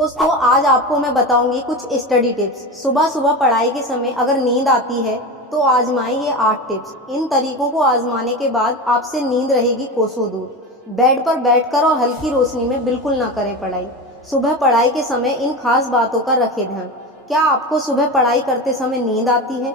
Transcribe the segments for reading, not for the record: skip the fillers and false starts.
दोस्तों आज आपको मैं बताऊंगी कुछ स्टडी टिप्स। सुबह सुबह पढ़ाई के समय अगर नींद आती है तो आजमाएं ये 8 टिप्स। इन तरीकों को आजमाने के बाद आपसे नींद रहेगी कोसों दूर। बेड पर बैठकर और हल्की रोशनी में बिल्कुल ना करें पढ़ाई। सुबह पढ़ाई के समय इन खास बातों का रखें ध्यान। क्या आपको सुबह पढ़ाई करते समय नींद आती है?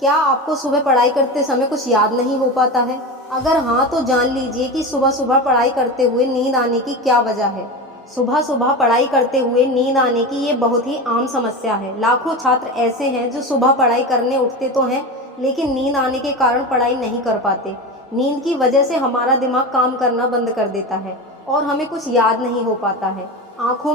क्या आपको सुबह पढ़ाई करते समय कुछ याद नहीं हो पाता है? अगर हाँ तो जान लीजिए कि सुबह सुबह पढ़ाई करते हुए नींद आने की क्या वजह है। सुबह सुबह पढ़ाई करते हुए नींद आने की ये बहुत ही आम समस्या है। लाखों छात्र ऐसे हैं जो सुबह पढ़ाई करने उठते तो हैं लेकिन नींद आने के कारण पढ़ाई नहीं कर पाते। नींद की वजह से हमारा दिमाग काम करना बंद कर देता है और हमें कुछ याद नहीं हो पाता है। आंखों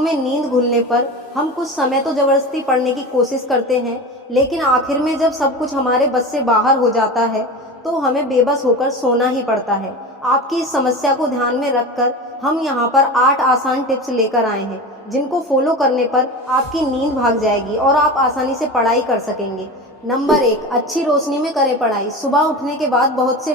में नींद घुलने पर हम कुछ समय तो जबरदस्ती पढ़ने की कोशिश करते हैं, लेकिन आखिर में जब सब कुछ हमारे बस से बाहर हो जाता है तो हमें बेबस होकर सोना ही पड़ता है। आपकी इस समस्या को ध्यान में रखकर हम यहाँ पर 8 आसान टिप्स लेकर आए हैं, जिनको फॉलो करने पर आपकी नींद भाग जाएगी और आप आसानी से पढ़ाई कर सकेंगे। नंबर 1, अच्छी रोशनी में करें पढ़ाई। सुबह उठने के बाद बहुत से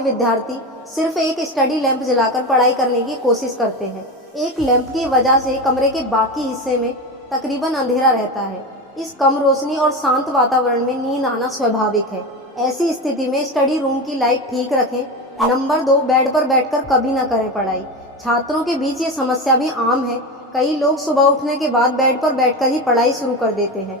विद्यार्थी सिर्फ एक स्टडी लैंप जलाकर पढ़ाई करने की कोशिश करते हैं। एक लैंप की वजह से कमरे के बाकी हिस्से में तकरीबन अंधेरा रहता है। इस कम रोशनी और शांत वातावरण में नींद आना स्वाभाविक है। ऐसी स्थिति में स्टडी रूम की लाइट ठीक रखें। नंबर 2, बेड पर बैठकर कभी ना करें पढ़ाई। छात्रों के बीच ये समस्या भी आम है। कई लोग सुबह उठने के बाद बेड पर बैठकर ही पढ़ाई शुरू कर देते हैं।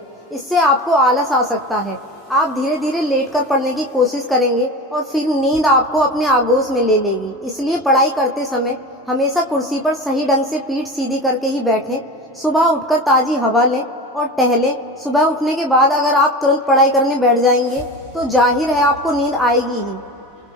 इससे आपको आलस आ सकता है। आप धीरे धीरे लेटकर पढ़ने की कोशिश करेंगे और फिर नींद आपको अपने आगोश में ले लेगी। इसलिए पढ़ाई करते समय हमेशा कुर्सी पर सही ढंग से पीठ सीधी करके ही बैठें। सुबह उठकर ताज़ी हवा लें और टहलें। सुबह उठने के बाद अगर आप तुरंत पढ़ाई करने बैठ जाएंगे तो जाहिर है आपको नींद आएगी ही।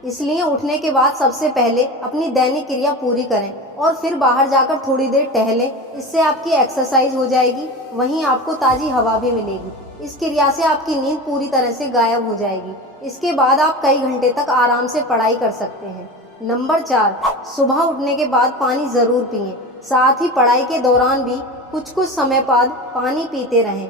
इसलिए उठने के बाद सबसे पहले अपनी दैनिक क्रिया पूरी करें और फिर बाहर जाकर थोड़ी देर टहलें। इससे आपकी एक्सरसाइज हो जाएगी, वहीं आपको ताज़ी हवा भी मिलेगी। इस क्रिया से आपकी नींद पूरी तरह से गायब हो जाएगी। इसके बाद आप कई घंटे तक आराम से पढ़ाई कर सकते हैं। नंबर 4, सुबह उठने के बाद पानी ज़रूर पिएं। साथ ही पढ़ाई के दौरान भी कुछ कुछ समय बाद पानी पीते रहें।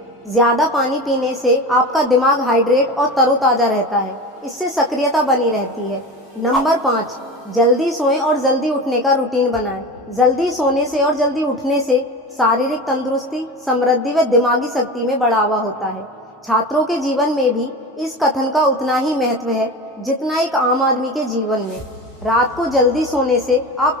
ज़्यादा पानी पीने से आपका दिमाग हाइड्रेट और तरोताज़ा रहता है। इससे सक्रियता बनी रहती है। नंबर 5, जल्दी सोएं और जल्दी उठने का रूटीन बनाएं। जल्दी सोने से और जल्दी उठने से शारीरिक तंदुरुस्ती, समृद्धि व दिमागी शक्ति में बढ़ावा होता है। छात्रों के जीवन में भी इस कथन का उतना ही महत्व है जितना एक आम आदमी के जीवन में। रात को जल्दी सोने से आप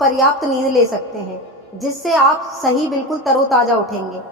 पर्याप्त नींद ले सकते हैं, जिससे आप सही बिल्कुल तरोताज़ा उठेंगे।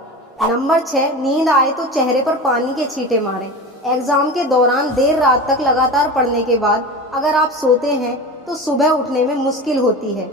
नंबर 6, नींद आए तो चेहरे पर पानी के छींटे मारें। एग्ज़ाम के दौरान देर रात तक लगातार पढ़ने के बाद अगर आप सोते हैं तो सुबह उठने में मुश्किल होती है।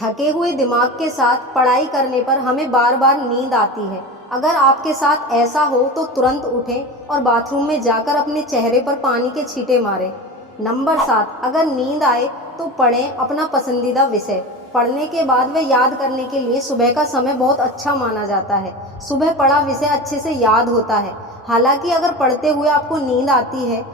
थके हुए दिमाग के साथ पढ़ाई करने पर हमें बार बार नींद आती है। अगर आपके साथ ऐसा हो तो तुरंत उठें और बाथरूम में जाकर अपने चेहरे पर पानी के छींटे मारें। नंबर 7, अगर नींद आए तो पढ़ें अपना पसंदीदा विषय। पढ़ने के बाद वह याद करने के लिए सुबह का समय बहुत अच्छा माना जाता है। सुबह पढ़ा विषय अच्छे से याद होता है। हालांकि अगर पढ़ते हुए आपको नींद आती है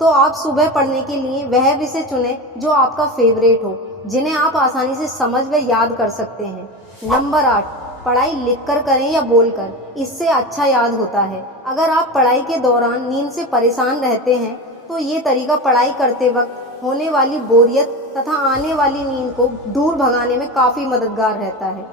तो आप सुबह पढ़ने के लिए वह विषय चुनें जो आपका फेवरेट हो, जिन्हें आप आसानी से समझ व याद कर सकते हैं। नंबर 8, पढ़ाई लिखकर करें या बोलकर, इससे अच्छा याद होता है। अगर आप पढ़ाई के दौरान नींद से परेशान रहते हैं तो ये तरीका पढ़ाई करते वक्त होने वाली बोरियत तथा आने वाली नींद को दूर भगाने में काफ़ी मददगार रहता है।